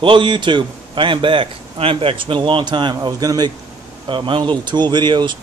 Hello YouTube, I am back. It's been a long time. I was going to make my own little tool videos,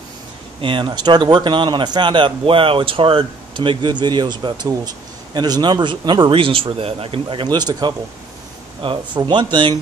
and I started working on them, and I found out, wow, it's hard to make good videos about tools. And there's a number of reasons for that. I can list a couple. For one thing,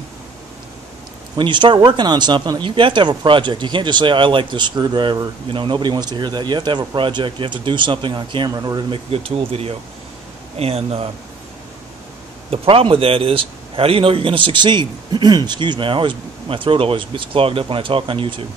when you start working on something, you have to have a project. You can't just say, I like this screwdriver. You know, nobody wants to hear that. You have to have a project. You have to do something on camera in order to make a good tool video. And the problem with that is, how do you know you're going to succeed? Excuse me, my throat always gets clogged up when I talk on YouTube.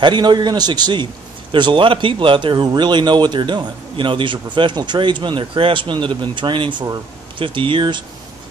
How do you know you're going to succeed? There's a lot of people out there who really know what they're doing. You know, these are professional tradesmen, they're craftsmen that have been training for 50 years.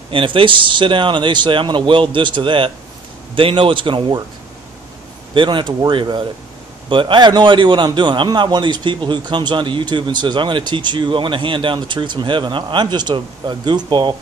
And if they sit down and they say, I'm going to weld this to that, they know it's going to work. They don't have to worry about it. But I have no idea what I'm doing. I'm not one of these people who comes onto YouTube and says, I'm going to teach you, I'm going to hand down the truth from heaven. I'm just a goofball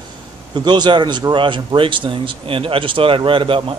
who goes out in his garage and breaks things, and I just thought I'd write about my,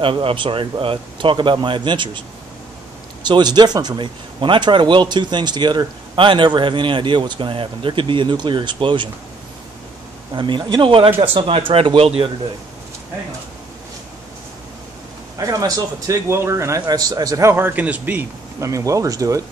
talk about my adventures. So it's different for me. When I try to weld two things together, I never have any idea what's going to happen. There could be a nuclear explosion. I mean, you know what? I've got something I tried to weld the other day. Hang on. I got myself a TIG welder, and I said, how hard can this be? I mean, welders do it.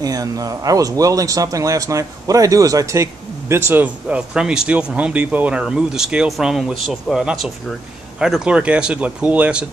And I was welding something last night. What I do is I take bits of crummy steel from Home Depot and I remove the scale from them with not sulfuric, hydrochloric acid, like pool acid,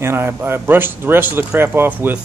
and I brush the rest of the crap off with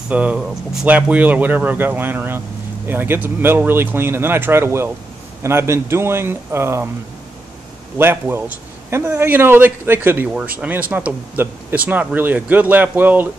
flap wheel or whatever I've got lying around, and I get the metal really clean, and then I try to weld. And I've been doing lap welds, and you know, they could be worse. I mean, it's not really a good lap weld.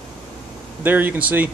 There you can see.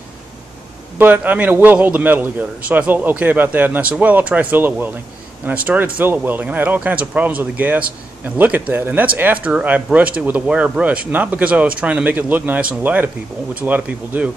But, I mean, it will hold the metal together. So I felt okay about that, and I said, well, I'll try fillet welding. And I started fillet welding, and I had all kinds of problems with the gas. And look at that. And that's after I brushed it with a wire brush. Not because I was trying to make it look nice and lie to people, which a lot of people do,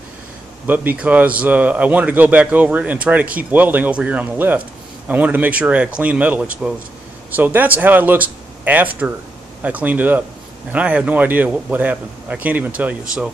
but because I wanted to go back over it and try to keep welding over here on the left. I wanted to make sure I had clean metal exposed. So that's how it looks after I cleaned it up. And I have no idea what happened. I can't even tell you. So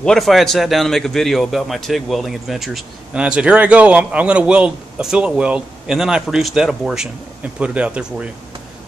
what if I had sat down to make a video about my TIG welding adventures, and I said, here I go, I'm going to weld a fillet weld, and then I produced that abortion and put it out there for you.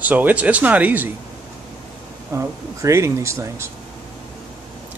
So it's not easy creating these things.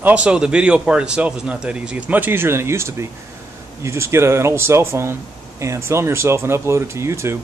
Also, the video part itself is not that easy. It's much easier than it used to be. You just get an old cell phone and film yourself and upload it to YouTube.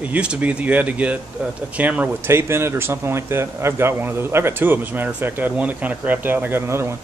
It used to be that you had to get a camera with tape in it or something like that. I've got one of those. I've got two of them, as a matter of fact. I had one that kind of crapped out, and I got another one.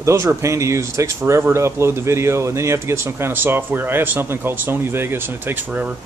Those are a pain to use. It takes forever to upload the video, and then you have to get some kind of software. I have something called Sony Vegas, and it takes forever.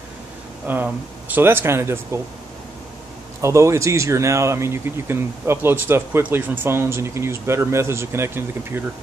So that's kind of difficult. Although it's easier now. I mean, you can upload stuff quickly from phones, and you can use better methods of connecting to the computer.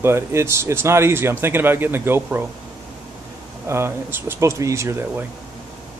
But it's not easy. I'm thinking about getting a GoPro. It's supposed to be easier that way.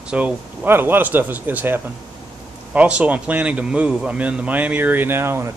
So a lot of stuff has happened. Also, I'm planning to move. I'm in the Miami area now in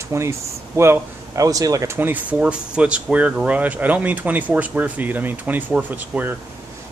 I would say like a 24-foot square garage. I don't mean 24 square feet. I mean 24-foot square.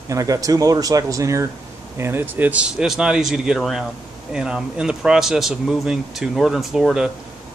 And I've got two motorcycles in here, and it's not easy to get around. And I'm in the process of moving to northern Florida,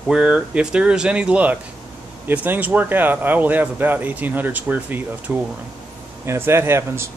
where if there is any luck, if things work out, I will have about 1,800 square feet of tool room. And if that happens,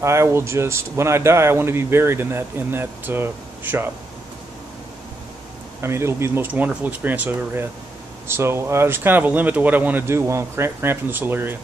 I will just, when I die, I want to be buried in that shop. I mean, it'll be the most wonderful experience I've ever had. So there's kind of a limit to what I want to do while I'm cramped in this little area.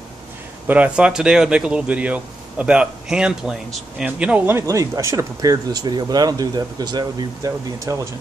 But I thought today I would make a little video about hand planes. And you know, let me. I should have prepared for this video, but I don't do that because that would be intelligent.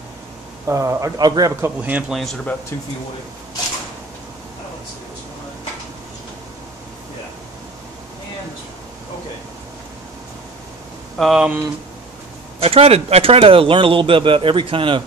I'll grab a couple of hand planes that are about 2 feet away. I don't want to see what's going on. Yeah. And okay. I try to learn a little bit about every kind of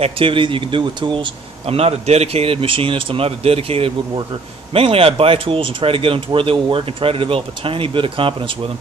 activity that you can do with tools. I'm not a dedicated machinist. I'm not a dedicated woodworker. Mainly I buy tools and try to get them to where they will work and try to develop a tiny bit of competence with them.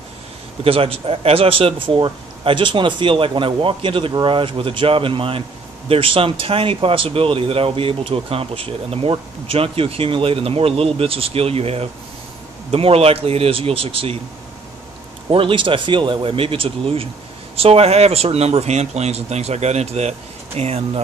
Because, as I've said before, I just want to feel like when I walk into the garage with a job in mind, there's some tiny possibility that I will be able to accomplish it. And the more junk you accumulate and the more little bits of skill you have, the more likely it is you'll succeed. Or at least I feel that way. Maybe it's a delusion. So I have a certain number of hand planes and things. I got into that and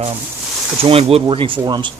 joined woodworking forums.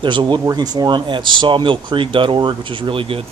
There's a woodworking forum at sawmillcreek.org, which is really good.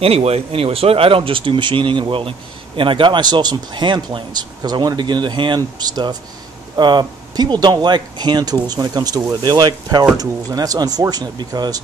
Anyway, so I don't just do machining and welding. And I got myself some hand planes because I wanted to get into hand stuff. people don't like hand tools when it comes to wood. They like power tools, and that's unfortunate because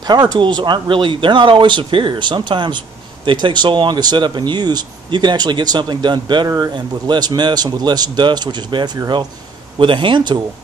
power tools they're not always superior. Sometimes they take so long to set up and use, you can actually get something done better and with less mess and with less dust, which is bad for your health, with a hand tool.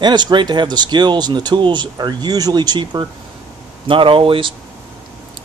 And it's great to have the skills, and the tools are usually cheaper, not always.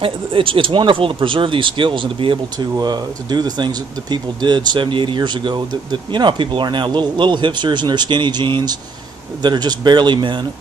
It's wonderful to preserve these skills and to be able to do the things that the people did 70, 80 years ago. That you know how people are now, little hipsters in their skinny jeans that are just barely men.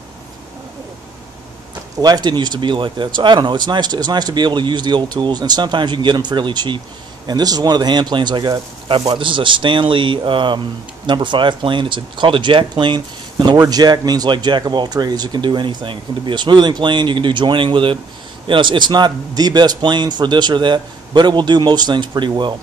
Life didn't used to be like that. So I don't know. It's nice to be able to use the old tools, and sometimes you can get them fairly cheap. And this is one of the hand planes I bought. This is a Stanley number 5 plane. It's called a jack plane, and the word jack means like jack of all trades. It can do anything. It can be a smoothing plane. You can do joining with it. You know, it's not the best plane for this or that, but it will do most things pretty well.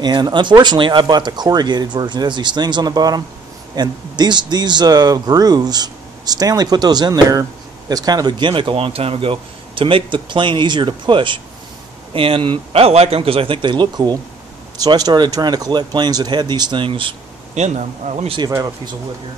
And unfortunately, I bought the corrugated version. It has these things on the bottom, and these grooves, Stanley put those in there as kind of a gimmick a long time ago to make the plane easier to push. And I like them because I think they look cool. So I started trying to collect planes that had these things in them. Let me see if I have a piece of wood here.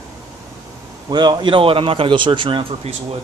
Well, you know what? I'm not going to go searching around for a piece of wood.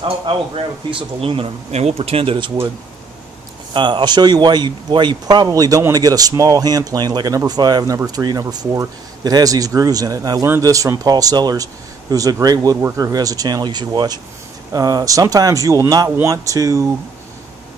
I will grab a piece of aluminum, and we'll pretend that it's wood. I'll show you why you probably don't want to get a small hand plane like a number 5, number 3, number 4 that has these grooves in it. And I learned this from Paul Sellers, who's a great woodworker who has a channel you should watch. Sometimes you will not want to.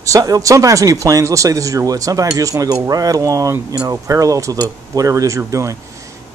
Sometimes when you planes, let's say this is your wood, sometimes you just want to go right along, you know, parallel to the whatever it is you're doing.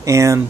And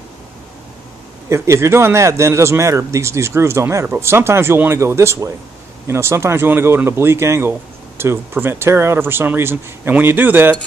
if you're doing that, then it doesn't matter. These grooves don't matter. But sometimes you'll want to go this way. You know, sometimes you want to go at an oblique angle to prevent tear out or for some reason. And when you do that,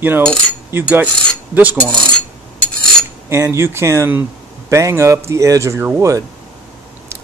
you know, you've got this going on. And you can bang up the edge of your wood.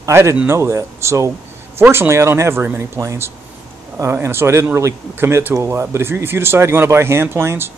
I didn't know that. So fortunately, I don't have very many planes. And so I didn't really commit to a lot. But if you decide you want to buy hand planes,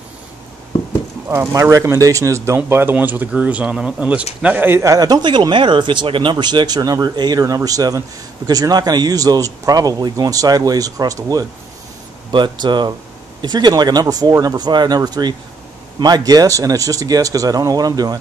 my recommendation is don't buy the ones with the grooves on them. Now, I don't think it'll matter if it's like a number 6 or a number 8 or a number 7, because you're not going to use those probably going sideways across the wood. But if you're getting like a number 4, number 5, number 3, my guess, and it's just a guess because I don't know what I'm doing,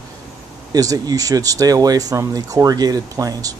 is that you should stay away from the corrugated planes.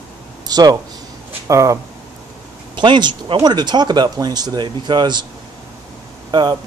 So, planes. I wanted to talk about planes today because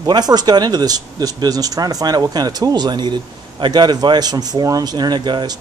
when I first got into this business, trying to find out what kind of tools I needed, I got advice from forums, internet guys,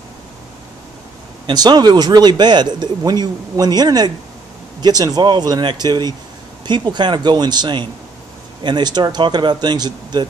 and some of it was really bad. When the internet gets involved with an activity, people kind of go insane, and they start talking about things that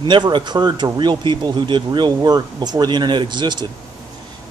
never occurred to real people who did real work before the internet existed.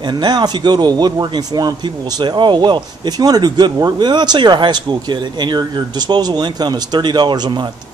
And now if you go to a woodworking forum, people will say, oh, well, if you want to do good work, well, let's say you're a high school kid and your disposable income is $30 a month,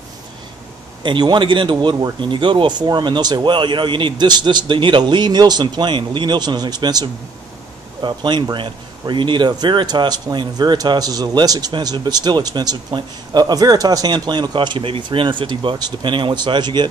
and you want to get into woodworking, you go to a forum and they'll say, well, you know, you need this, they need a Lie-Nielsen plane. Lie-Nielsen is an expensive plane brand. Or you need a Veritas plane, and Veritas is a less expensive but still expensive plane. A Veritas hand plane will cost you maybe $350 depending on what size you get.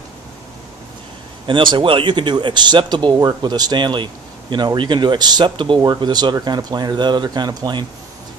And they'll say, well, you can do acceptable work with a Stanley, you know, or you can do acceptable work with this other kind of plane or that other kind of plane.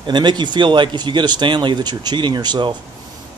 And they make you feel like if you get a Stanley that you're cheating yourself.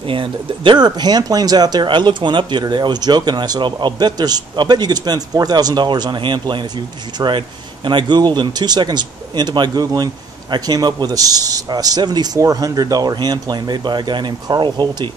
And there are hand planes out there. I looked one up the other day. I was joking and I said, I'll bet you could spend $4,000 on a hand plane if you tried. And I Googled, and 2 seconds into my Googling, I came up with a $7,400 hand plane made by a guy named Carl Holte.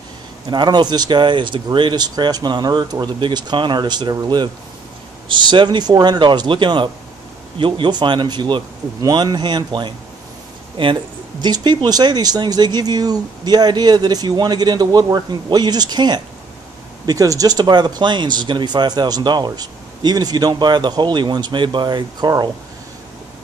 And I don't know if this guy is the greatest craftsman on earth or the biggest con artist that ever lived. $7,400. Look him up. You'll find him if you look. One hand plane. And these people who say these things, they give you the idea that if you want to get into woodworking, well, you just can't. Because just to buy the planes is going to be $5,000. Even if you don't buy the holy ones made by Carl,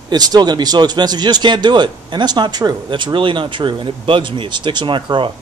it's still going to be so expensive you just can't do it. And that's not true. That's really not true. And it bugs me. It sticks in my craw.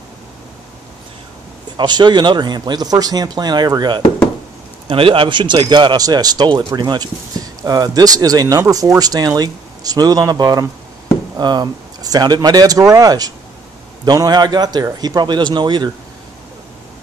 I'll show you another hand plane. It's the first hand plane I ever got. And I shouldn't say got. I'll say I stole it pretty much. This is a number 4 Stanley, smooth on the bottom. Found it in my dad's garage. Don't know how I got there. He probably doesn't know either.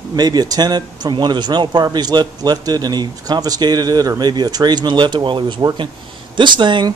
Maybe a tenant from one of his rental properties left it and he confiscated it, or maybe a tradesman left it while he was working. This thing,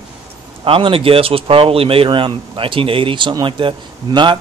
I'm going to guess, was probably made around 1980, something like that. Not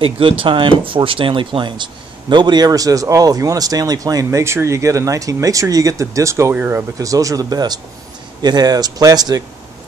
a good time for Stanley planes. Nobody ever says, "Oh, if you want a Stanley plane, make sure you get the disco era because those are the best." It has plastic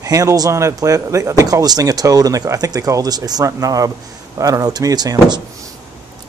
handles on it. They call this thing a toad, and I think they call this a front knob. I don't know. To me, it's handles.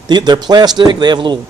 They're plastic. They have a little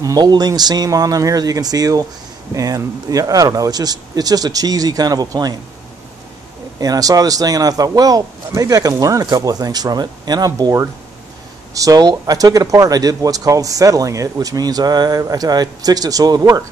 molding seam on them here that you can feel, and yeah, I don't know. It's just a cheesy kind of a plane. And I saw this thing, and I thought, well, maybe I can learn a couple of things from it, and I'm bored. So I took it apart, and I did what's called fettling it, which means I fixed it so it would work.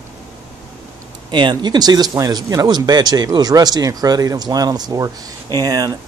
And you can see this plane is, it was in bad shape. It was rusty and cruddy, and it was lying on the floor. And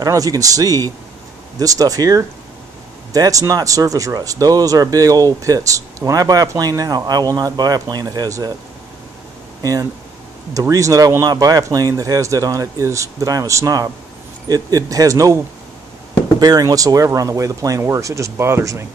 I don't know if you can see this stuff here. That's not surface rust. Those are big old pits. When I buy a plane now, I will not buy a plane that has that. And the reason that I will not buy a plane that has that on it is that I'm a snob. It has no bearing whatsoever on the way the plane works. It just bothers me.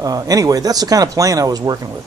Anyway, that's the kind of plane I was working with.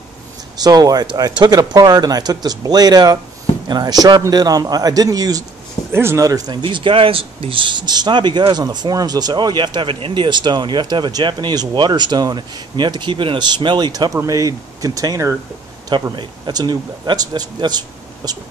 So I took it apart, and I took this blade out, and I sharpened it on. I didn't use. Here's another thing. These guys, these snobby guys on the forums, they'll say, "Oh, you have to have an India stone. You have to have a Japanese water stone, and you have to keep it in a smelly Tuppermade container." Tuppermade. That's a new. That's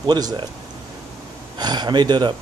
what is that? I made that up.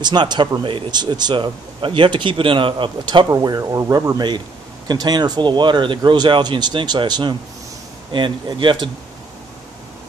It's not Tuppermade. It's you have to keep it in a Tupperware or Rubbermaid container full of water that grows algae and stinks, I assume. And you have to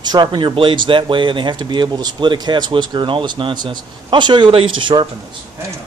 sharpen your blades that way, and they have to be able to split a cat's whisker and all this nonsense. I'll show you what I used to sharpen this. Hang on.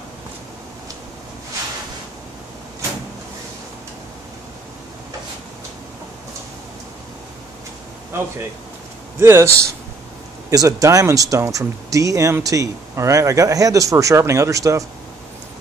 Okay, this is a diamond stone from DMT. All right, I had this for sharpening other stuff,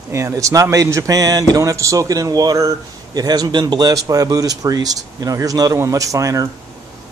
and it's not made in Japan. You don't have to soak it in water. It hasn't been blessed by a Buddhist priest. Here's another one, much finer.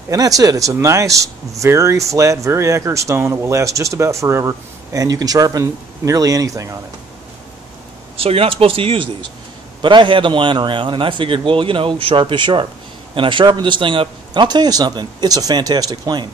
And that's it. It's a nice, very flat, very accurate stone that will last just about forever, and you can sharpen nearly anything on it. So you're not supposed to use these. But I had them lying around, and I figured, well, sharp is sharp. And I sharpened this thing up, and I'll tell you something. It's a fantastic plane.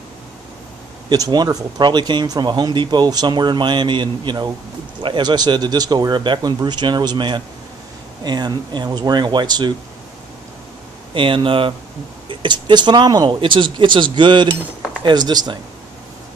It's wonderful. Probably came from a Home Depot somewhere in Miami, and, as I said, the disco era, back when Bruce Jenner was a man and was wearing a white suit. And it's phenomenal. It's as good as this thing.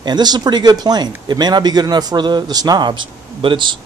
And this is a pretty good plane. It may not be good enough for the snobs, but it's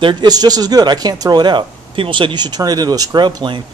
just as good. I can't throw it out. People said you should turn it into a scrub plane,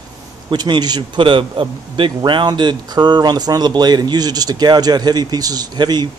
which means you should put a big rounded curve on the front of the blade and use it just to gouge out heavy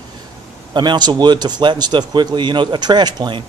amounts of wood to flatten stuff quickly. A trash plane.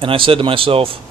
And I said to myself,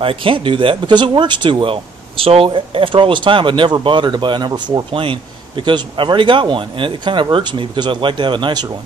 I can't do that because it works too well. So after all this time, I'd never bothered to buy a number 4 plane because I've already got one, and it kind of irks me because I'd like to have a nicer one.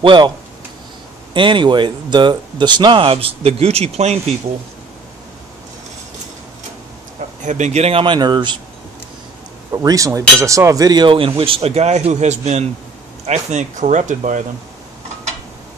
Well, anyway, the snobs, the Gucci plane people, have been getting on my nerves recently because I saw a video in which a guy who has been, I think, corrupted by them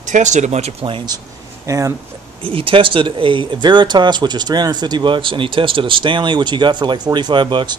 tested a bunch of planes, and he tested a Veritas, which is $350, and he tested a Stanley, which he got for like $45,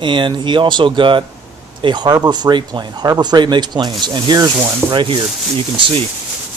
and he also got a Harbor Freight plane. Harbor Freight makes planes, and here's one right here you can see.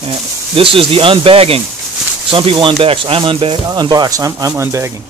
And this is the unbagging. Some people unbox. I'm unbagging.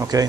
Okay,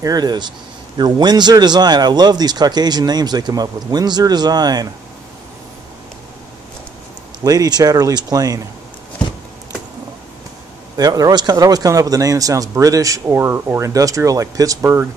here it is. Your Windsor Design. I love these Caucasian names they come up with. Windsor Design. Lady Chatterley's plane. They're always coming up with a name that sounds British or industrial, like Pittsburgh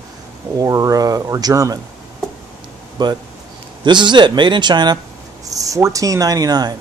or German. But this is it, made in China, $14.99.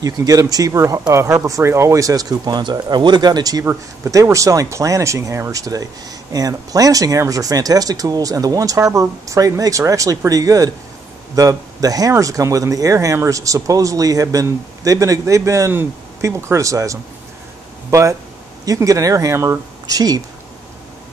You can get them cheaper. Harbor Freight always has coupons. I would have gotten it cheaper, but they were selling planishing hammers today. And planishing hammers are fantastic tools, and the ones Harbor Freight makes are actually pretty good. The hammers that come with them, the air hammers, supposedly have been people criticize them, but you can get an air hammer cheap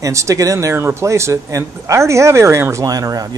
and stick it in there and replace it. And I already have air hammers lying around.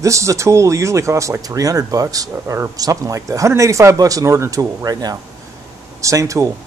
This is a tool that usually costs like $300 or something like that. $185 an ordinary tool right now. Same tool.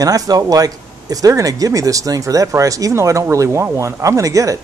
And I felt like if they're going to give me this thing for that price, even though I don't really want one, I'm going to get it.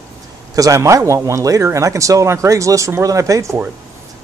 Because I might want one later, and I can sell it on Craigslist for more than I paid for it.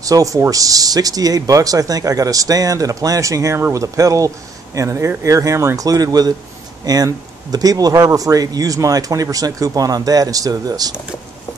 So for $68, I think, I got a stand and a planishing hammer with a pedal and an air hammer included with it. And the people at Harbor Freight used my 20% coupon on that instead of this.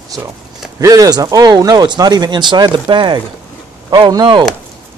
So here it is. Oh, no, it's not even inside the bag. Oh, no.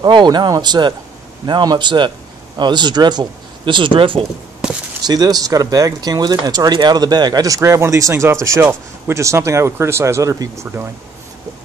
Oh, now I'm upset. Now I'm upset. Oh, this is dreadful. This is dreadful. See this? It's got a bag that came with it, and it's already out of the bag. I just grabbed one of these things off the shelf, which is something I would criticize other people for doing.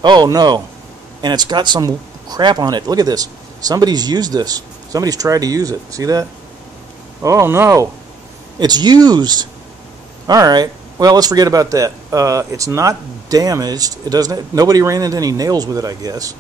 Oh, no. And it's got some crap on it. Look at this. Somebody's used this. Somebody's tried to use it. See that? Oh, no. It's used. All right. Well, let's forget about that. It's not damaged. It doesn't. Nobody ran into any nails with it, I guess.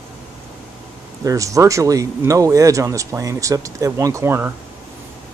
There's virtually no edge on this plane except at one corner.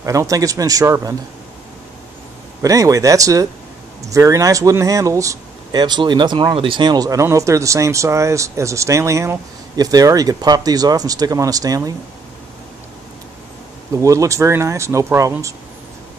I don't think it's been sharpened. But anyway, that's it. Very nice wooden handles. Absolutely nothing wrong with these handles. I don't know if they're the same size as a Stanley handle. If they are, you could pop these off and stick them on a Stanley. The wood looks very nice. No problems.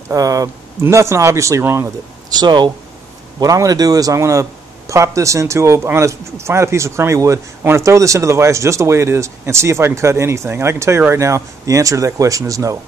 Nothing obviously wrong with it. So what I'm going to do is I'm going to pop this into I'm going to find a piece of crummy wood. I want to throw this into the vise just the way it is and see if I can cut anything. And I can tell you right now, the answer to that question is no.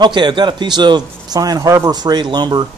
Okay, I've got a piece of fine Harbor Freight lumber.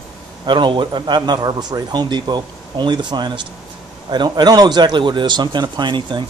I don't know what, not Harbor Freight, Home Depot, only the finest. I don't know exactly what it is, some kind of piney thing.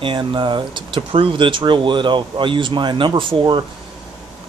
And to prove that it's real wood, I'll use my number 4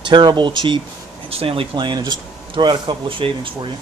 terrible, cheap Stanley plane and just throw out a couple of shavings for you.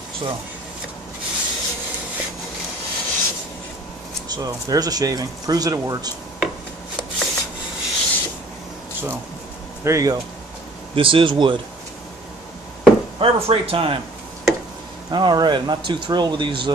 So there's a shaving, proves that it works. So there you go. This is wood. Harbor Freight time. Alright, I'm not too thrilled with these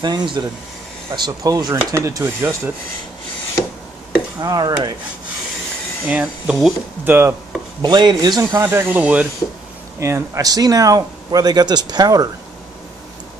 things that I suppose are intended to adjust it. Alright. And the blade is in contact with the wood. And I see now why they got this powder.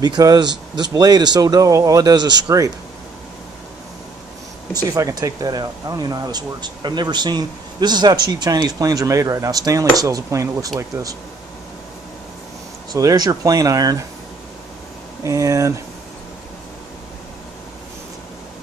Because this blade is so dull, all it does is scrape. Let's see if I can take that out. I don't even know how this works. I've never seen... This is how cheap Chinese planes are made right now. Stanley sells a plane that looks like this. So there's your plane iron. And...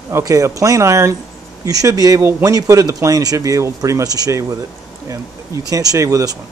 Okay, a plane iron, you should be able... When you put it in the plane, you should be able pretty much to shave with it. And you can't shave with this one.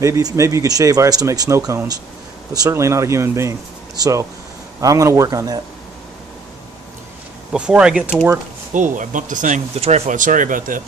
Maybe you could shave ice to make snow cones, but certainly not a human being. So I'm going to work on that. Before I get to work, oh, I bumped the tripod. Sorry about that.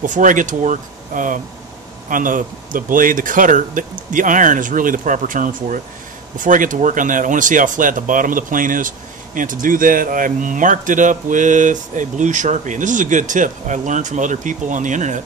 Before I get to work on the blade, the cutter, the iron is really the proper term for it. Before I get to work on that, I want to see how flat the bottom of the plane is. And to do that, I marked it up with a blue Sharpie. And this is a good tip I learned from other people on the internet.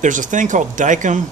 There's a thing called Dicom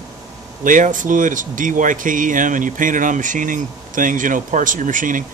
layout fluid. It's D-Y-K-E-M, and you paint it on machining things, parts that you're machining.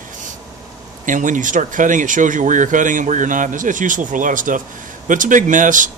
And when you start cutting, it shows you where you're cutting and where you're not. And it's useful for a lot of stuff. But it's a big mess,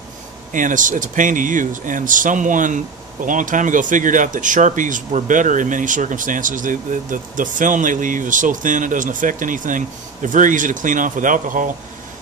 and it's a pain to use. And someone a long time ago figured out that Sharpies were better in many circumstances. The film they leave is so thin it doesn't affect anything. They're very easy to clean off with alcohol.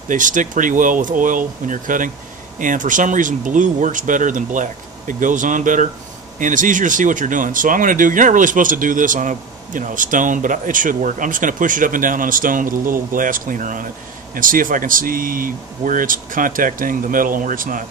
They stick pretty well with oil when you're cutting. And for some reason, blue works better than black. It goes on better, and it's easier to see what you're doing. So I'm going to do, you're not really supposed to do this on a stone, but it should work. I'm just going to push it up and down on a stone with a little glass cleaner on it and see if I can see where it's contacting the metal and where it's not.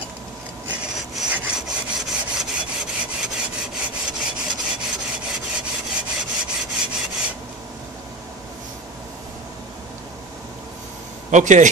Okay,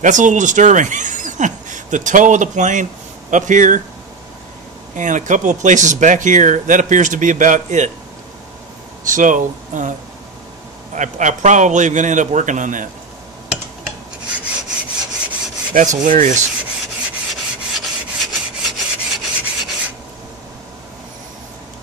that's a little disturbing. The toe of the plane up here and a couple of places back here, that appears to be about it. So I probably am going to end up working on that. That's hilarious.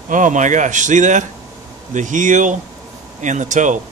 Oh my gosh, see that? The heel and the toe.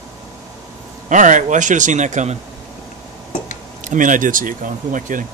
Alright, well I should have seen that coming. I mean, I did see it coming. Who am I kidding?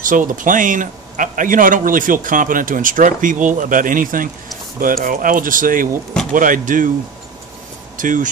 So the plane, I don't really feel competent to instruct people about anything, but I will just say what I do to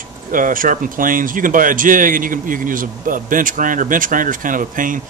sharpen planes. You can buy a jig, and you can use a bench grinder. Bench grinder is kind of a pain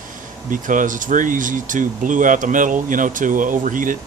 because it's very easy to blue out the metal, to overheat it.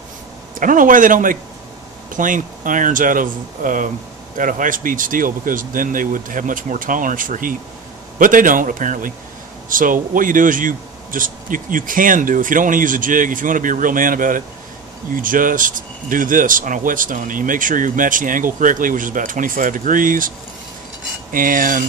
I don't know why they don't make plane irons out of high-speed steel, because then they would have much more tolerance for heat, but they don't apparently. So what you do is you can do, if you don't want to use a jig, if you want to be a real man about it, you just do this on a whetstone, and you make sure you match the angle correctly, which is about 25 degrees, and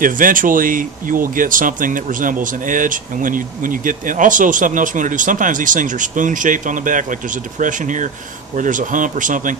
eventually you will get something that resembles an edge. And when you get, and also something else you want to do, sometimes these things are spoon shaped on the back, like there's a depression here or there's a hump or something,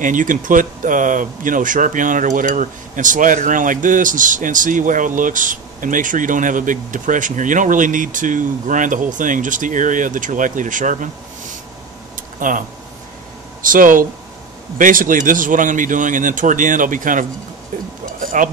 and you can put Sharpie on it or whatever and slide it around like this and see how it looks, and make sure you don't have a big depression here. You don't really need to grind the whole thing, just the area that you're likely to sharpen. So basically this is what I'm going to be doing, and then toward the end I'll be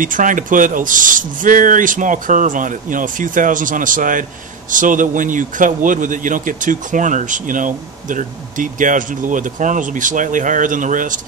trying to put a very small curve on it, a few thousandths on a side, so that when you cut wood with it, you don't get two corners, that are deep gouged into the wood. The corners will be slightly higher than the rest,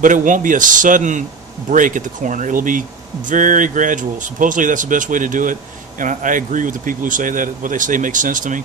but it won't be a sudden break at the corner. It'll be very gradual. Supposedly that's the best way to do it, and I agree with the people who say that. What they say makes sense to me.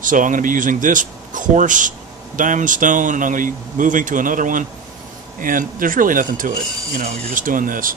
So I'm going to be using this coarse diamond stone, and I'm going to be moving to another one, and there's really nothing to it. You're just doing this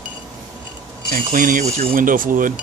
and cleaning it with your window fluid,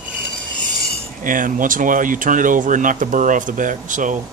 and once in a while you turn it over and knock the burr off the back. So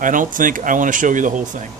I don't think I want to show you the whole thing.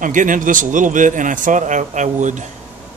I'm getting into this a little bit, and I thought I would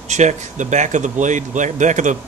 check the back of the blade, the back of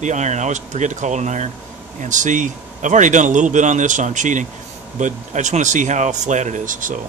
the iron. I always forget to call it an iron, and see. I've already done a little bit on this, so I'm cheating, but I just want to see how flat it is. So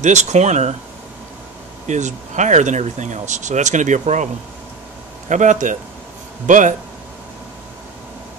this corner is higher than everything else, so that's going to be a problem. How about that? But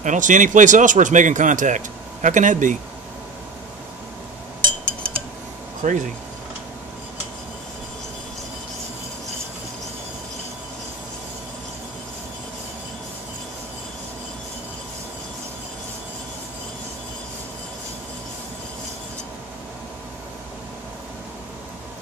I don't see any place else where it's making contact. How can that be? Crazy.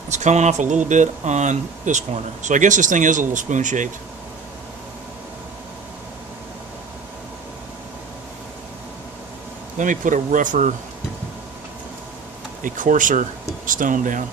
It's coming off a little bit on this corner. So I guess this thing is a little spoon shaped. Let me put a coarser stone down.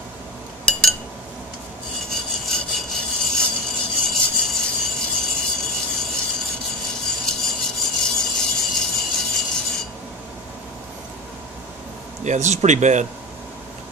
Yeah, this is pretty bad.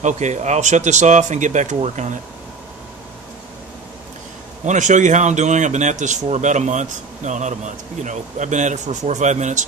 Okay, I'll shut this off and get back to work on it. I want to show you how I'm doing. I've been at this for about a month. No, not a month. I've been at it for 4 or 5 minutes.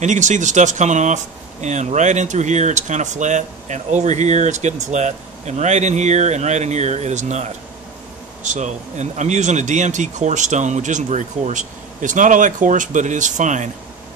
And you can see the stuff's coming off, and right in through here it's kind of flat, and over here it's getting flat, and right in here and right in here it is not. So, and I'm using a DMT coarse stone, which isn't very coarse. It's not all that coarse, but it is fine.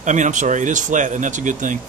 It is flat, and that's a good thing.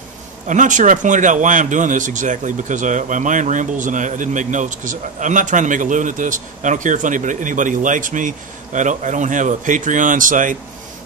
I'm not sure I pointed out why I'm doing this exactly, because my mind rambles and I didn't make notes, because I'm not trying to make a living at this. I don't care if anybody likes me. I don't have a Patreon site,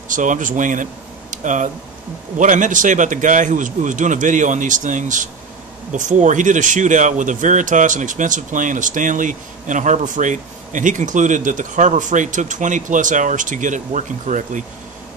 so I'm just winging it. What I meant to say about the guy who was doing a video on these things before, he did a shootout with a Veritas, an expensive plane, a Stanley, and a Harbor Freight, and he concluded that the Harbor Freight took 20+ hours to get it working correctly,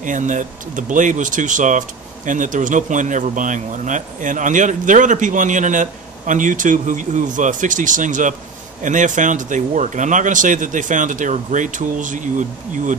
and that the blade was too soft, and that there was no point in ever buying one. There are other people on the internet, on YouTube, who've fixed these things up, and they have found that they work. And I'm not going to say that they found that they were great tools that you would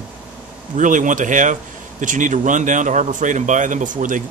really want to have, that you need to run down to Harbor Freight and buy them before they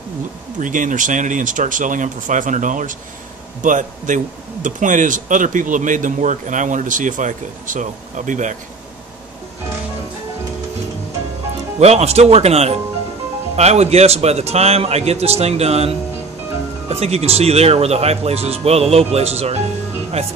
regain their sanity and start selling them for $500. But the point is, other people have made them work, and I wanted to see if I could. So I'll be back. Well, I'm still working on it. I would guess by the time I get this thing done, I think you can see there where the high places, well, the low places are.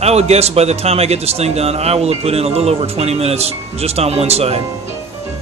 I would guess by the time I get this thing done, I will have put in a little over 20 minutes just on one side.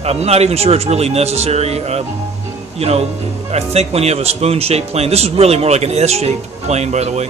I'm not even sure it's really necessary. I think when you have a spoon-shaped plane, this is really more like an S-shaped plane, by the way.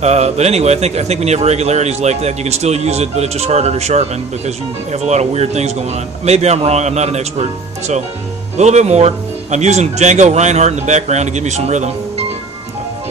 But anyway, I think when you have irregularities like that, you can still use it, but it's just harder to sharpen because you have a lot of weird things going on. Maybe I'm wrong. I'm not an expert. So a little bit more. I'm using Django Reinhardt in the background to give me some rhythm.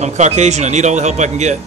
I'm Caucasian. I need all the help I can get.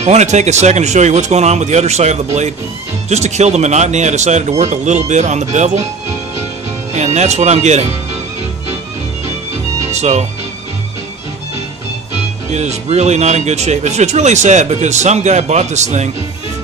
I want to take a second to show you what's going on with the other side of the blade. Just to kill the monotony, I decided to work a little bit on the bevel, and that's what I'm getting. So it is really not in good shape. It's really sad because some guy bought this thing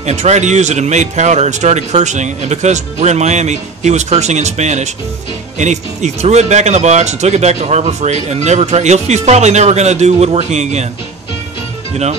and tried to use it and made powder and started cursing. And because we're in Miami, he was cursing in Spanish. And he threw it back in the box and took it back to Harbor Freight and never tried. He's probably never going to do woodworking again. You know,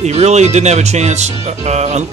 he really didn't have a chance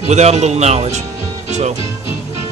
without a little knowledge. So,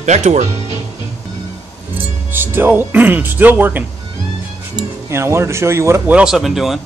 back to work. Still working. And I wanted to show you what else I've been doing.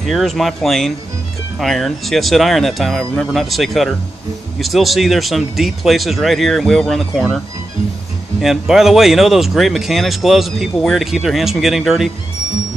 Here's my plane iron. See, I said iron that time. I remember not to say cutter. You still see there's some deep places right here and way over on the corner. And by the way, you know those great mechanics gloves that people wear to keep their hands from getting dirty?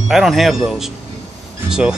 I don't have those. So,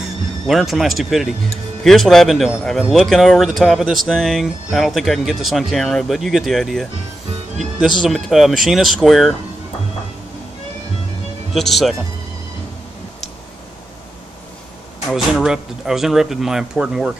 learn from my stupidity. Here's what I've been doing. I've been looking over the top of this thing. I don't think I can get this on camera, but you get the idea. This is a machinist square. Just a second. I was interrupted in my important work.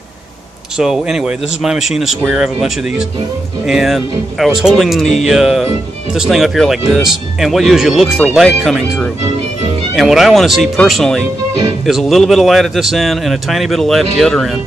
So anyway, this is my machinist square. I have a bunch of these, and I was holding this thing up here like this. And what you do is you look for light coming through. And what I want to see personally is a little bit of light at this end and a tiny bit of light at the other end.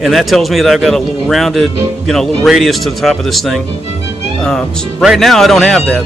And that tells me that I've got a little rounded, little radius to the top of this thing. Right now, I don't have that.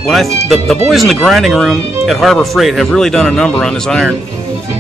The boys in the grinding room at Harbor Freight have really done a number on this iron.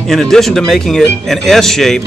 In addition to making it an S shape,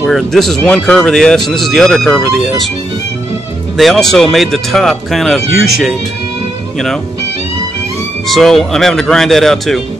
where this is one curve of the S and this is the other curve of the S, they also made the top kind of U-shaped, So I'm having to grind that out too.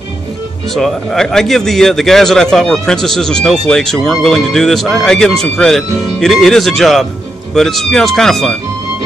So I give the guys that I thought were princesses and snowflakes who weren't willing to do this, I give them some credit. It is a job, but it's kind of fun.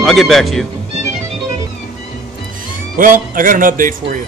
I'll get back to you. Well, I got an update for you.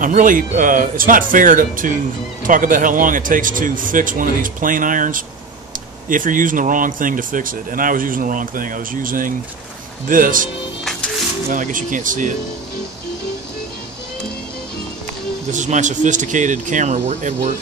I'm really, it's not fair to talk about how long it takes to fix one of these plane irons if you're using the wrong thing to fix it. And I was using the wrong thing. I was using this. Well, I guess you can't see it. This is my sophisticated camera at work.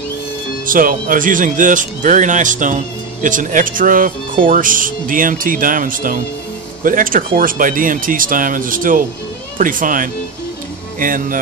So I was using this very nice stone. It's an extra coarse DMT diamond stone, but extra coarse by DMT diamonds is still pretty fine. And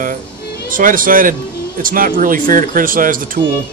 so I decided it's not really fair to criticize the tool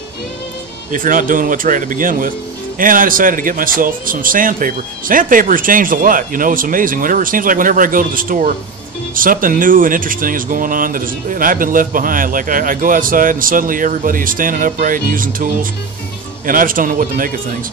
if you're not doing what's right to begin with. And I decided to get myself some sandpaper. Sandpaper has changed a lot. It's amazing. It seems like whenever I go to the store, something new and interesting is going on and I've been left behind. Like I go outside and suddenly everybody is standing upright and using tools, and I just don't know what to make of things.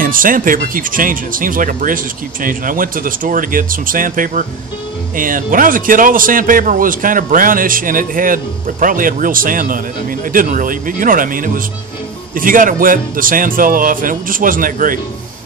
And sandpaper keeps changing. It seems like abrasives keep changing. I went to the store to get some sandpaper, and when I was a kid, all the sandpaper was kind of brownish, and it probably had real sand on it. I mean, it didn't really, but you know what I mean. It was, if you got it wet, the sand fell off, and it just wasn't that great.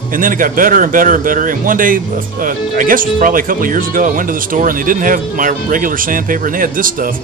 And then it got better and better and better. And one day, I guess it was probably a couple of years ago, I went to the store and they didn't have my regular sandpaper, and they had this stuff,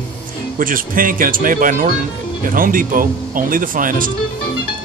which is pink, and it's made by Norton at Home Depot, only the finest.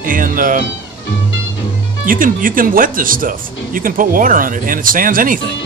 And you can wet this stuff. You can put water on it, and it sands anything.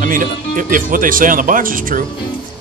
I mean, if what they say on the box is true.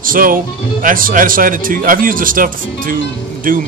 So I decided I've used this stuff to do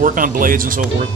work on blades and so forth.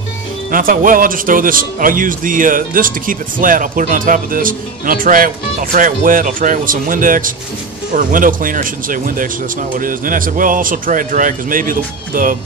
And I thought, well, I'll just throw this. I'll use this to keep it flat. I'll put it on top of this, and I'll try it wet. I'll try it with some Windex or window cleaner. I shouldn't say Windex. That's not what it is. And then I said, well, I'll also try it dry because maybe the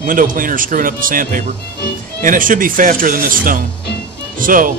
window cleaner is screwing up the sandpaper, and it should be faster than this stone. So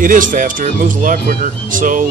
it is faster. It moves a lot quicker. So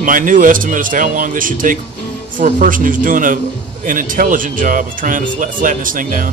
my new estimate as to how long this should take for a person who's doing an intelligent job of trying to flatten this thing down.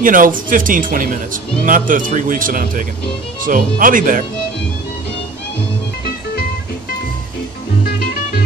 15-20 minutes, not the 3 weeks that I'm taking. So I'll be back.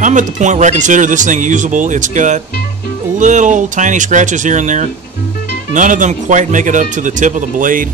I'm at the point where I consider this thing usable. It's got little tiny scratches here and there. None of them quite make it up to the tip of the blade.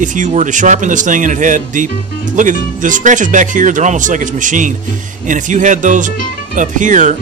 If you were to sharpen this thing and it had deep, look at the scratches back here, they're almost like it's machined. And if you had those up here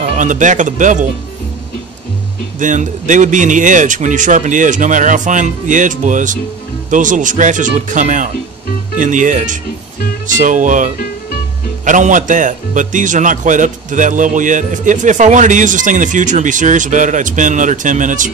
on the back of the bevel, then they would be in the edge when you sharpened the edge. No matter how fine the edge was, those little scratches would come out in the edge. So I don't want that, but these are not quite up to that level yet. If I wanted to use this thing in the future and be serious about it, I'd spend another 10 minutes,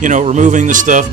removing the stuff.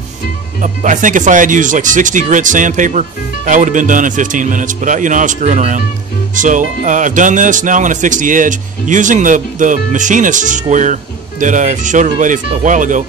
I think if I had used like 60 grit sandpaper, I would have been done in 15 minutes, but I was screwing around. So I've done this. Now I'm going to fix the edge using the machinist square that I showed everybody a while ago.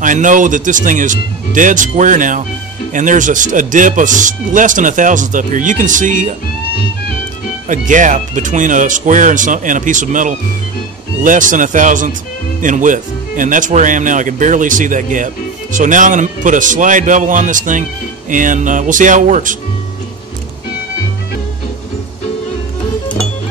I know that this thing is dead square now, and there's a dip of less than 1,000th up here. You can see a gap between a square and a piece of metal less than 1,000th in width, and that's where I am now. I can barely see that gap. So now I'm going to put a slide bevel on this thing, and we'll see how it works.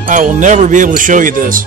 I will never be able to show you this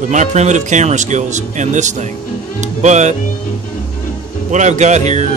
with my primitive camera skills and this thing, but what I've got here,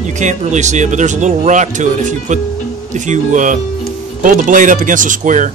you can't really see it, but there's a little rock to it. If you hold the blade up against a square,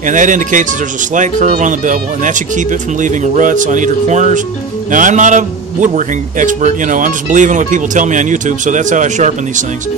and that indicates that there's a slight curve on the bevel, and that should keep it from leaving ruts on either corners. Now, I'm not a woodworking expert, you know, I'm just believing what people tell me on YouTube, so that's how I sharpen these things.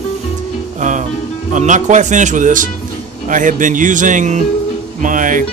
I'm not quite finished with this. I have been using my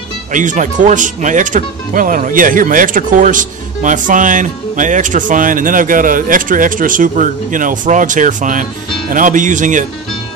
coarse, my extra, well, I don't know, yeah, here, my extra coarse, my fine, my extra fine, and then I've got a extra super, you know, frog's hair fine, and I'll be using it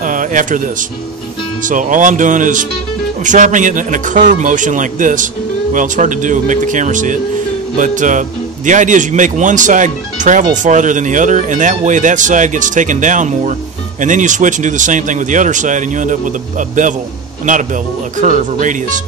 after this. So all I'm doing is I'm sharpening it in a curve motion like this. Well, it's hard to do, make the camera see it, but the idea is you make one side travel farther than the other, and that way that side gets taken down more, and then you switch and do the same thing with the other side, and you end up with a bevel, not a bevel, a curve, a radius.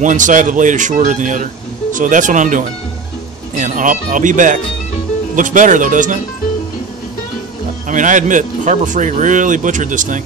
One side of the blade is shorter than the other. So that's what I'm doing, and I'll be back. Looks better though, doesn't it? I mean, I admit, Harbor Freight really butchered this thing.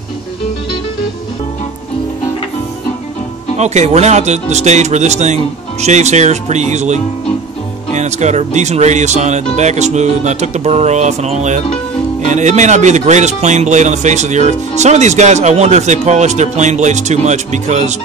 Okay, we're now at the stage where this thing shaves hairs pretty easily, and it's got a decent radius on it. The back is smooth, and I took the burr off and all that. And it may not be the greatest plane blade on the face of the earth. Some of these guys, I wonder if they polish their plane blades too much, because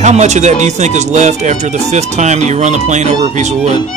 how much of that do you think is left after the 5th time that you run the plane over a piece of wood?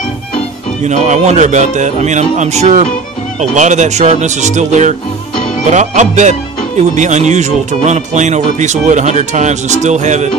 You know, I wonder about that. I mean, I'm sure a lot of that sharpness is still there, but I'll bet it would be unusual to run a plane over a piece of wood 100 times and still have it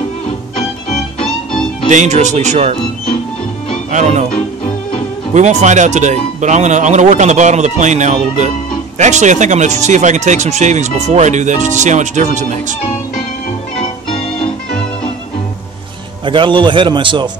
dangerously sharp. I don't know. We won't find out today, but I'm gonna work on the bottom of the plane now a little bit. Actually, I think I'm going to see if I can take some shavings before I do that, just to see how much difference it makes. I got a little ahead of myself.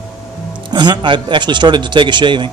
I actually started to take a shaving.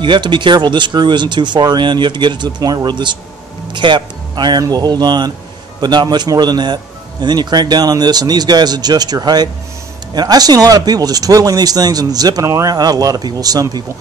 You have to be careful this screw isn't too far in. You have to get it to the point where this cap iron will hold on, but not much more than that. And then you crank down on this, and these guys adjust your height. And I've seen a lot of people just twiddling these things and zipping them around. Not a lot of people, some people.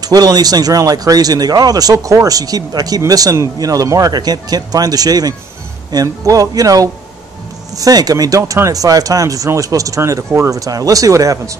Twiddling these things around like crazy, and they go, "Oh, they're so coarse. I keep missing, you know, the mark. I can't find the shaving." And well, you know, think. I mean, don't turn it 5 times if you're only supposed to turn it a quarter of a time. Let's see what happens.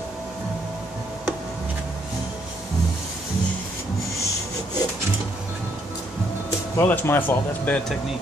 Well, that's my fault. That's bad technique.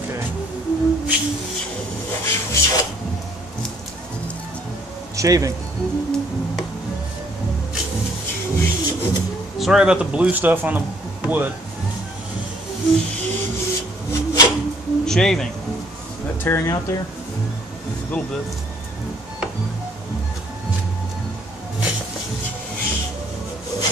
Okay. Shaving. Sorry about the blue stuff on the wood. Shaving. Is that tearing out there? A little bit.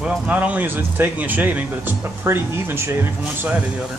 Well, not only is it taking a shaving, but it's a pretty even shaving from one side to the other.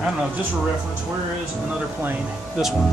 I don't know, just for reference, where is another plane? This one.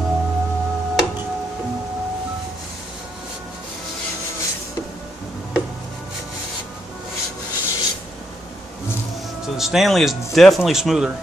So the Stanley is definitely smoother.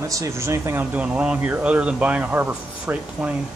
Let's see if there's anything I'm doing wrong here other than buying a Harbor Freight plane.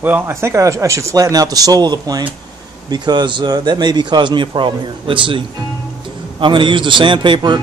Well, I think I should flatten out the sole of the plane, because that may be causing me a problem here. Let's see. I'm going to use the sandpaper,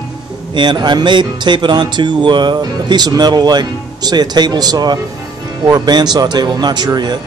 and I may tape it onto a piece of metal like, say, a table saw or a bandsaw table. I'm not sure yet.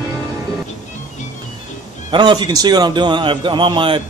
I don't know if you can see what I'm doing. I'm on my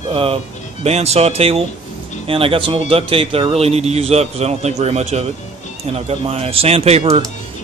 bandsaw table, and I got some old duct tape that I really need to use up because I don't think very much of it. And I've got my sandpaper,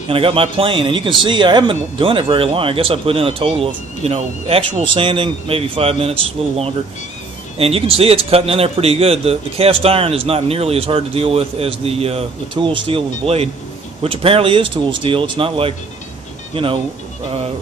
and I got my plane. And you can see I haven't been doing it very long. I guess I put in a total of, you know, actual sanding, maybe 5 minutes, a little longer. And you can see it's cutting in there pretty good. The cast iron is not nearly as hard to deal with as the tool steel of the blade, which apparently is tool steel. It's not like, you know,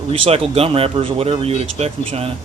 recycled gum wrappers or whatever you would expect from China.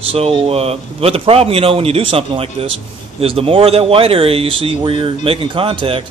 So, but the problem, you know, when you do something like this, is the more of that white area you see where you're making contact,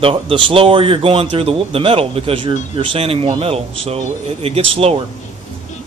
the slower you're going through the metal, because you're sanding more metal, so it gets slower.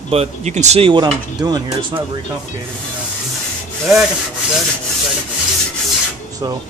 But you can see what I'm doing here. It's not very complicated, you know. Back and forth, back and forth, back and forth. So,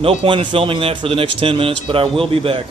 no point in filming that for the next 10 minutes, but I will be back.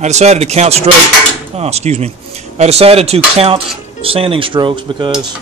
I decided to count strokes. Oh, excuse me. I decided to count sanding strokes because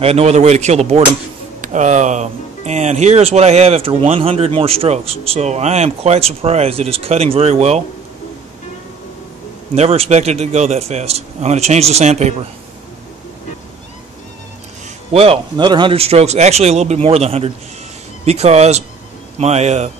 I had no other way to kill the boredom. And here's what I have after 100 more strokes. So I am quite surprised. It is cutting very well. Never expected it to go that fast. I'm going to change the sandpaper. Well, another 100 strokes, actually a little bit more than 100, because my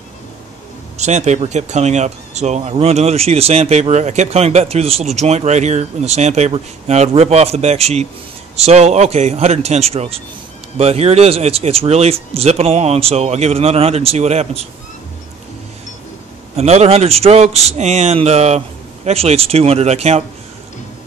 sandpaper kept coming up. So I ruined another sheet of sandpaper. I kept coming back through this little joint right here in the sandpaper, and I would rip off the back sheet. So, okay, 110 strokes. But here it is. It's really zipping along, so I'll give it another 100 and see what happens. Another 100 strokes, and actually it's 200. I count,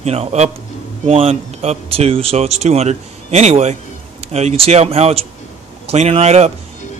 you know, up 1, up 2, so it's 200. Anyway, you can see how it's cleaning right up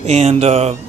and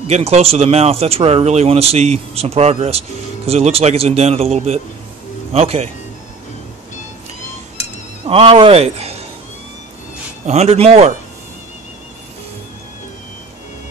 getting close to the mouth. That's where I really want to see some progress, because it looks like it's indented a little bit. Okay. All right. 100 more.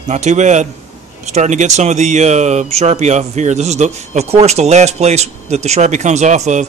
Not too bad. Starting to get some of the Sharpie off of here. This is, of course, the last place that the Sharpie comes off of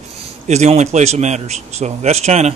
is the only place that matters. So that's China.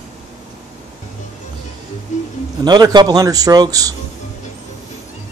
Another couple 100 strokes.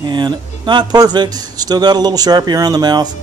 And not perfect. Still got a little Sharpie around the mouth.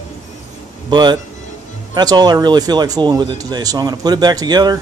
But that's all I really feel like fooling with it today. So I'm going to put it back together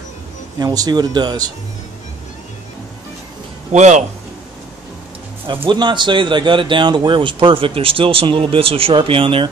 and we'll see what it does. Well, I would not say that I got it down to where it was perfect. There's still some little bits of Sharpie on there.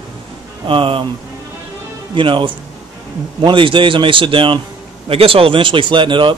You know, one of these days I may sit down. I guess I'll eventually flatten it up,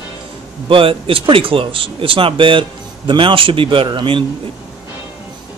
but it's pretty close. It's not bad. The mouth should be better. I mean,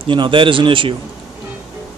you know, that is an issue.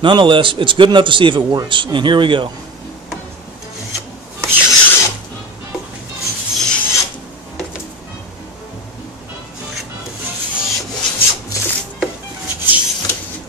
Nonetheless, it's good enough to see if it works. And here we go.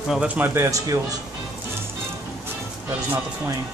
Well, that's my bad skills. That is not the plane.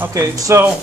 Okay, so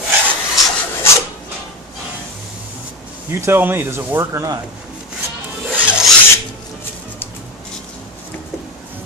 you tell me, does it work or not?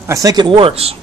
I think it works,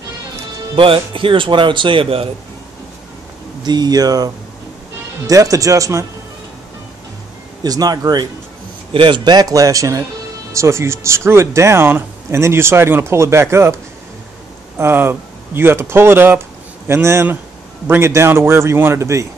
but here's what I would say about it. The depth adjustment is not great. It has backlash in it, so if you screw it down and then you decide you want to pull it back up, you have to pull it up and then bring it down to wherever you want it to be.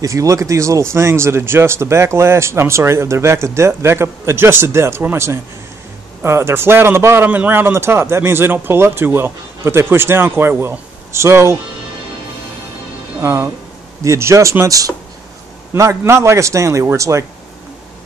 If you look at these little things that adjust the backlash, I'm sorry, they're adjust the depth. What am I saying? They're flat on the bottom and round on the top. That means they don't pull up too well, but they push down quite well. So the adjustments, not like a Stanley where it's like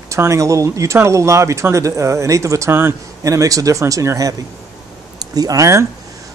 turning a little. You turn a little knob, you turn it an eighth of a turn, and it makes a difference, and you're happy. The iron,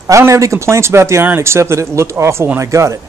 I don't have any complaints about the iron except that it looked awful when I got it.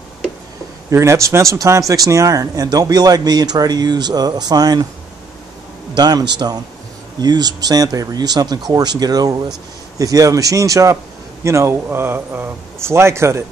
You're going to have to spend some time fixing the iron, and don't be like me and try to use a fine diamond stone. Use sandpaper, use something coarse and get it over with. If you have a machine shop, you know, fly cut it.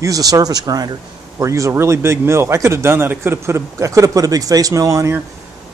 Use a surface grinder or use a really big mill. I could have done that. I could have put a big face mill on here.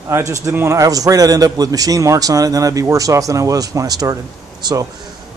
I just didn't want to. I was afraid I'd end up with machine marks on it, and then I'd be worse off than I was when I started. So,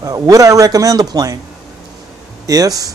would I recommend the plane? If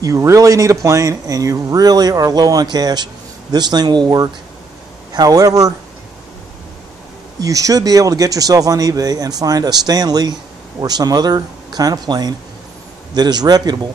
you really need a plane and you really are low on cash, this thing will work. However, you should be able to get yourself on eBay and find a Stanley or some other kind of plane that is reputable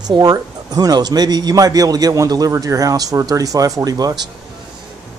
for, who knows, maybe you might be able to get one delivered to your house for $35-40.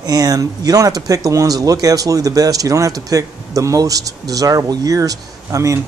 And you don't have to pick the ones that look absolutely the best. You don't have to pick the most desirable years. I mean,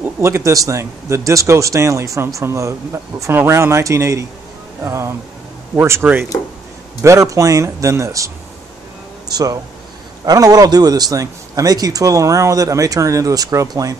look at this thing, the Disco Stanley from around 1980. Works great. Better plane than this. So, I don't know what I'll do with this thing. I may keep twiddling around with it. I may turn it into a scrub plane.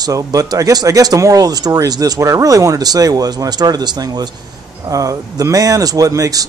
So, but I guess the moral of the story is this. What I really wanted to say was, when I started this thing, was the man is what makes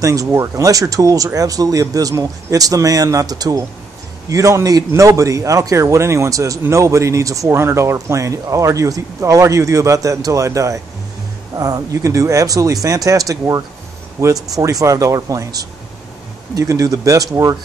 things work. Unless your tools are absolutely abysmal, it's the man, not the tool. You don't need, nobody, I don't care what anyone says, nobody needs a $400 plane. I'll argue with you about that until I die. You can do absolutely fantastic work with $45 planes. You can do the best work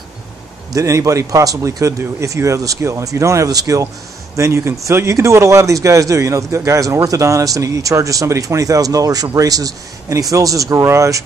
that anybody possibly could do if you have the skill. And if you don't have the skill, then you can do what a lot of these guys do. You know, the guy's an orthodontist and he charges somebody $20,000 for braces, and he fills his garage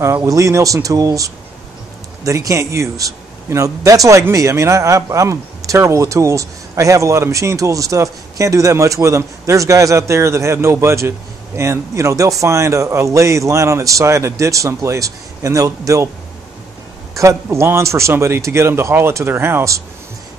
with Lie-Nielsen tools that he can't use. You know, that's like me. I mean, I'm terrible with tools. I have a lot of machine tools and stuff. Can't do that much with them. There's guys out there that have no budget, and you know, they'll find a lathe lying on its side in a ditch someplace, and they'll cut lawns for somebody to get them to haul it to their house,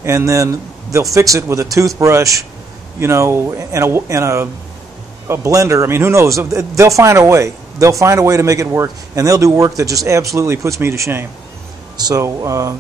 and then they'll fix it with a toothbrush, you know, and a blender. I mean, who knows? They'll find a way. They'll find a way to make it work, and they'll do work that just absolutely puts me to shame. So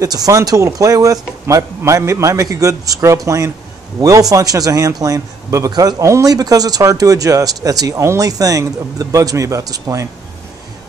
it's a fun tool to play with. Might make a good scrub plane. Will function as a hand plane, but only because it's hard to adjust. That's the only thing that bugs me about this plane.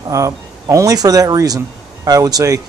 Only for that reason, I would say,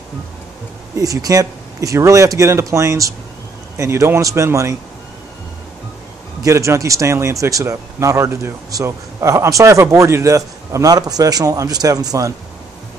if you really have to get into planes and you don't want to spend money, get a junky Stanley and fix it up. Not hard to do. So I'm sorry if I bored you to death. I'm not a professional. I'm just having fun.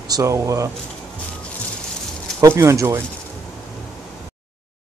So hope you enjoyed.